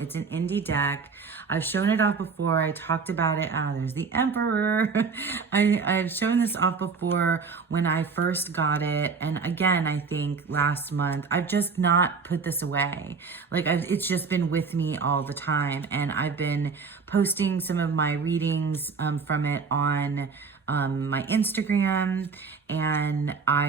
It's an indie deck. I've shown it off before. I talked about it. There's the Emperor. I've shown this off before when I first got it. And again, I think last month, I've just not put this away. Like it's just been with me all the time. And I've been posting some of my readings from it on my Instagram. And I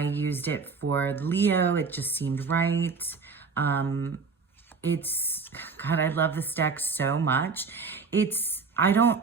used it for Leo. It just seemed right. God, I love this deck so much. I don't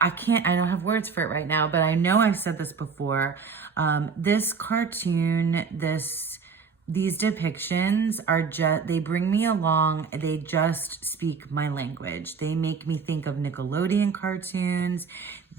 have words for it right now, but I know I've said this before. This cartoon, these depictions are they bring me along. They just speak my language. They make me think of Nickelodeon cartoons,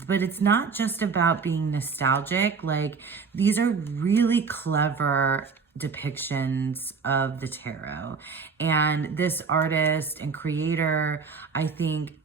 but it's not just about being nostalgic. Like, these are really clever depictions of the tarot, and this artist and creator, I think,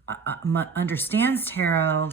understands tarot,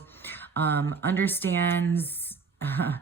understands how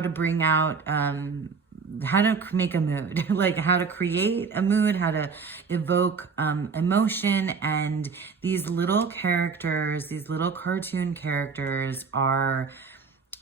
to bring out how to make a mood, like how to create a mood, how to evoke emotion. And these little characters, these little cartoon characters, are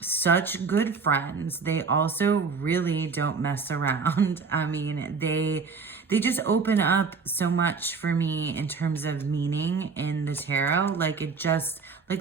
such good friends. They also really don't mess around. I mean, they just open up so much for me in terms of meaning in the tarot. Like,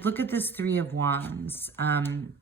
look at this 3 of Wands, and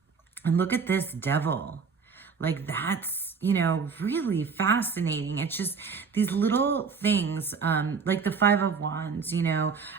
look at this Devil. Like, that's, really fascinating. It's just these little things, like the 5 of Wands,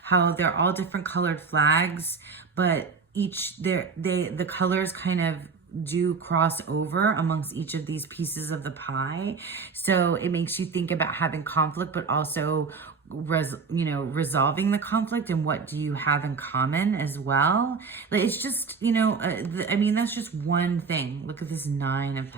how they're all different colored flags, but the colors kind of do cross over amongst each of these pieces of the pie. So it makes you think about having conflict, but also resolving the conflict, and what do you have in common as well. Like, it's just, that's just one thing. Look at this 9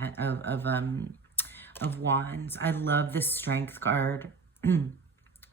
of Wands. I love this Strength card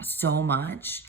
so much.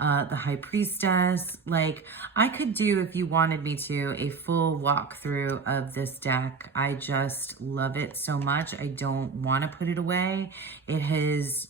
The High Priestess. Like, I could do, if you wanted me to, a full walkthrough of this deck. I just love it so much. I don't want to put it away. It has,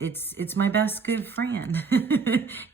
it's my best good friend.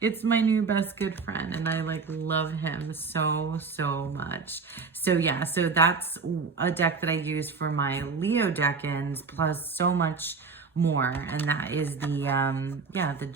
It's my new best good friend, and I love him so, so much. So yeah, so that's a deck that I use for my Leo decans, plus so much more, and that is the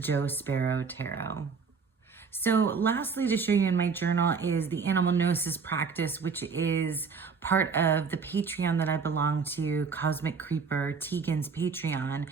Joe Sparrow Tarot. So lastly, to show you in my journal, is the Animal Gnosis practice, which is part of the Patreon that I belong to, Cosmic Creeper, Tegan's Patreon.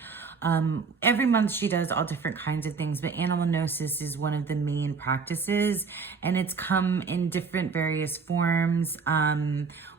Every month she does all different kinds of things, but Animal Gnosis is one of the main practices, and it's come in different various forms,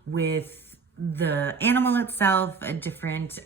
with the animal itself, a different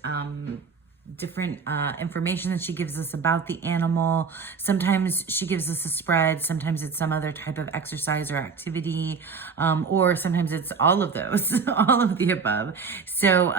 information that she gives us about the animal. Sometimes she gives us a spread, sometimes it's some other type of exercise or activity, or sometimes it's all of those, all of the above. So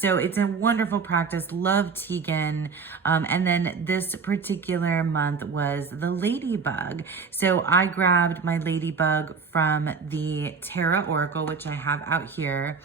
so it's a wonderful practice. Love Tegan. And then this particular month was the ladybug. So I grabbed my ladybug from the Tarot Oracle, which I have out here.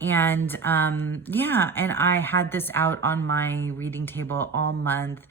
And and I had this out on my reading table all month.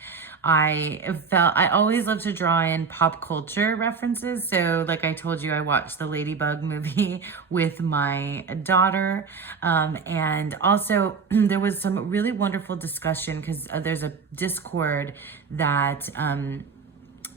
I always love to draw in pop culture references. So like I told you, I watched the Ladybug movie with my daughter. And also there was some really wonderful discussion because there's a Discord that,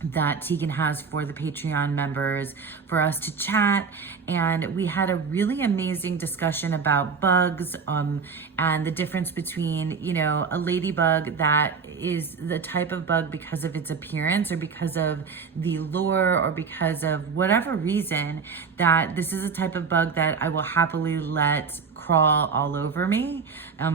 that Tegan has for the Patreon members for us to chat. And we had a really amazing discussion about bugs and the difference between, you know, a ladybug that is the type of bug because of its appearance or because of the lure or because of whatever reason, that this is a type of bug that I will happily let crawl all over me, on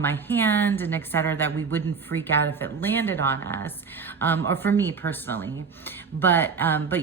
my hand, and etc., that we wouldn't freak out if it landed on us, or for me personally. But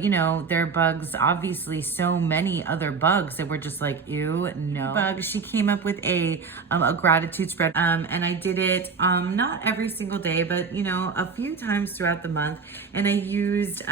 you know, there are bugs, obviously so many other bugs that we're just like, ew, no. Bug, she came up with a gratitude spread, and I did it not every single day, but you know, a few times throughout the month. And I used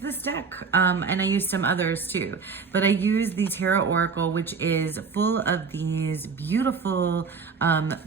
this deck, and I used some others too, but I used the Tarot Oracle, which is full of these beautiful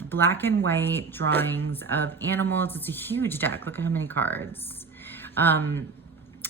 black and white drawings of animals. It's a huge deck. Look at how many cards.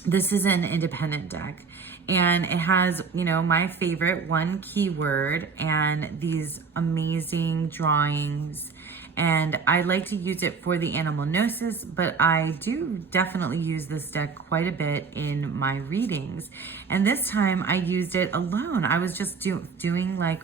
This is an independent deck, and it has, you know, my favorite one keyword and these amazing drawings. And I like to use it for the animal gnosis, but I do definitely use this deck quite a bit in my readings. And this time I used it alone. I was just doing like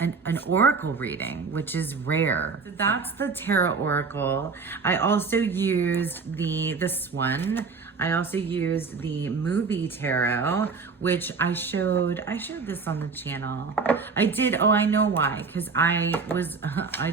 an oracle reading, which is rare. So that's the Tarot Oracle. I also used this one. I also used the movie tarot, which I showed this on the channel. I did, oh, I know why, because I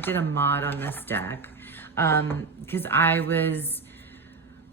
did a mod on this deck, because I was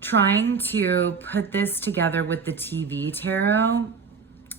trying to put this together with the TV tarot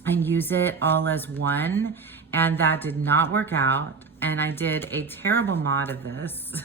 and use it all as one, and that did not work out, and I did a terrible mod of this.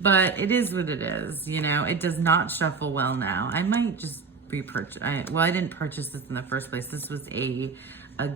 But it is what it is, you know. It does not shuffle well now. I might just repurchase. Well, I didn't purchase this in the first place. This was a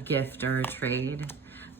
gift or a trade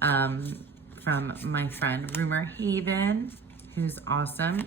from my friend Rumor Haven, who's awesome.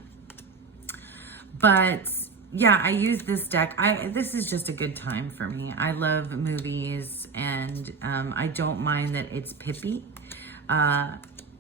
But yeah, I use this deck. This is just a good time for me. I love movies, and I don't mind that it's pippy.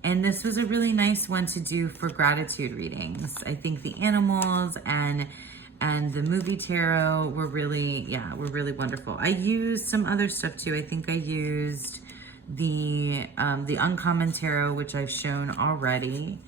And this was a really nice one to do for gratitude readings. I think the animals and the movie tarot were really wonderful. I used some other stuff too. I think I used the uncommon tarot, which I've shown already.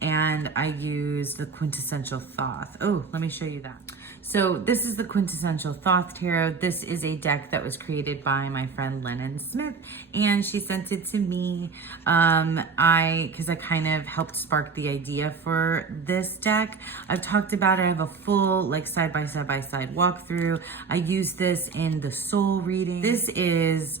And I used the quintessential Thoth. Oh, let me show you that. So this is the quintessential Thoth tarot. This is a deck that was created by my friend Lennon Smith, and she sent it to me. Because I kind of helped spark the idea for this deck. I've talked about it. I have a full like side by side walkthrough. I use this in the soul reading. This is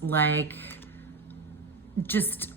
like just,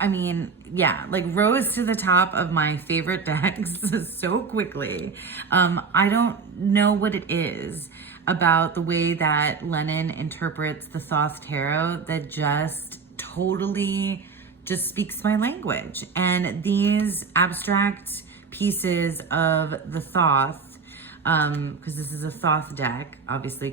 I mean, yeah, like rose to the top of my favorite decks so quickly. I don't know what it is about the way that Lennon interprets the Thoth Tarot that just totally just speaks my language. And these abstract pieces of the Thoth, because this is a Thoth deck, obviously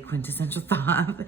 quintessential Thoth,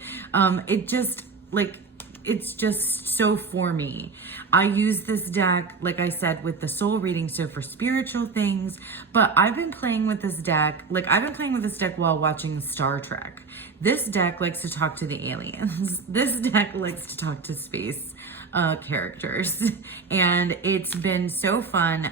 it just like, it's just so for me. I use this deck, like I said, with the soul reading, so for spiritual things, but I've been playing with this deck, while watching Star Trek. This deck likes to talk to the aliens. This deck likes to talk to space characters. And it's been so fun.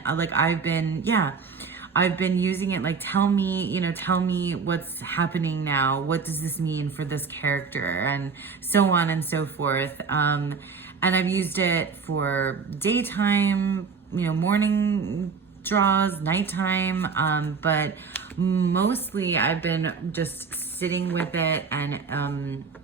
I've been using it like, tell me what's happening now. What does this mean for this character? And so on and so forth. And I've used it for daytime, morning draws, nighttime. But mostly I've been just sitting with it and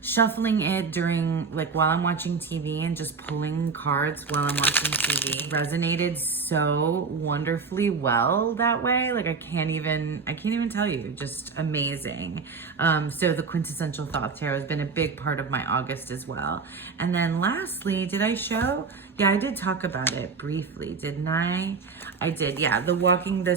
shuffling it during, like, while I'm watching TV and just pulling cards while I'm watching TV. Resonated so wonderfully well that way. Like, I can't even tell you, just amazing. So the quintessential Thoth Tarot has been a big part of my August as well. And then lastly, did I show? Yeah, I did talk about it briefly, didn't I? I did, yeah. The Walking the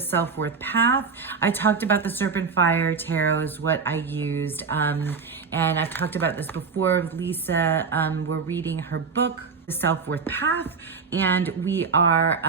Self-Worth Path. I talked about the Serpentfire Tarot is what I used. And I've talked about this before with Lisa. We're reading her book, The Self-Worth Path, and we are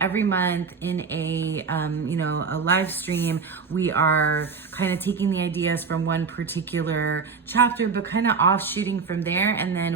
every month in a a live stream, we are kind of taking the ideas from one particular chapter but kind of offshooting from there. And then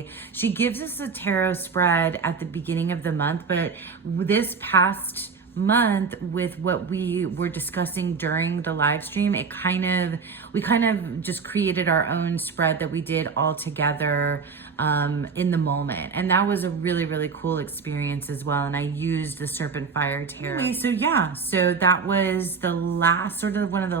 she gives us a tarot spread at the beginning of the month, but this past month, with what we were discussing during the live stream, we kind of just created our own spread that we did all together in the moment, and that was a really, really cool experience as well. And I used the Serpentfire Tarot. Anyway, so that was the last, sort of one of the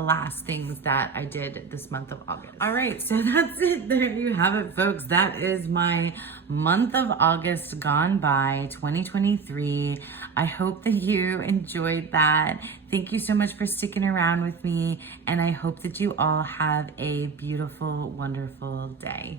last things that I did this month of August. All right, so that's it. There you have it, folks. That is my month of August gone by, 2023. I hope that you enjoyed that. Thank you so much for sticking around with me, and I hope that you all have a beautiful, wonderful day.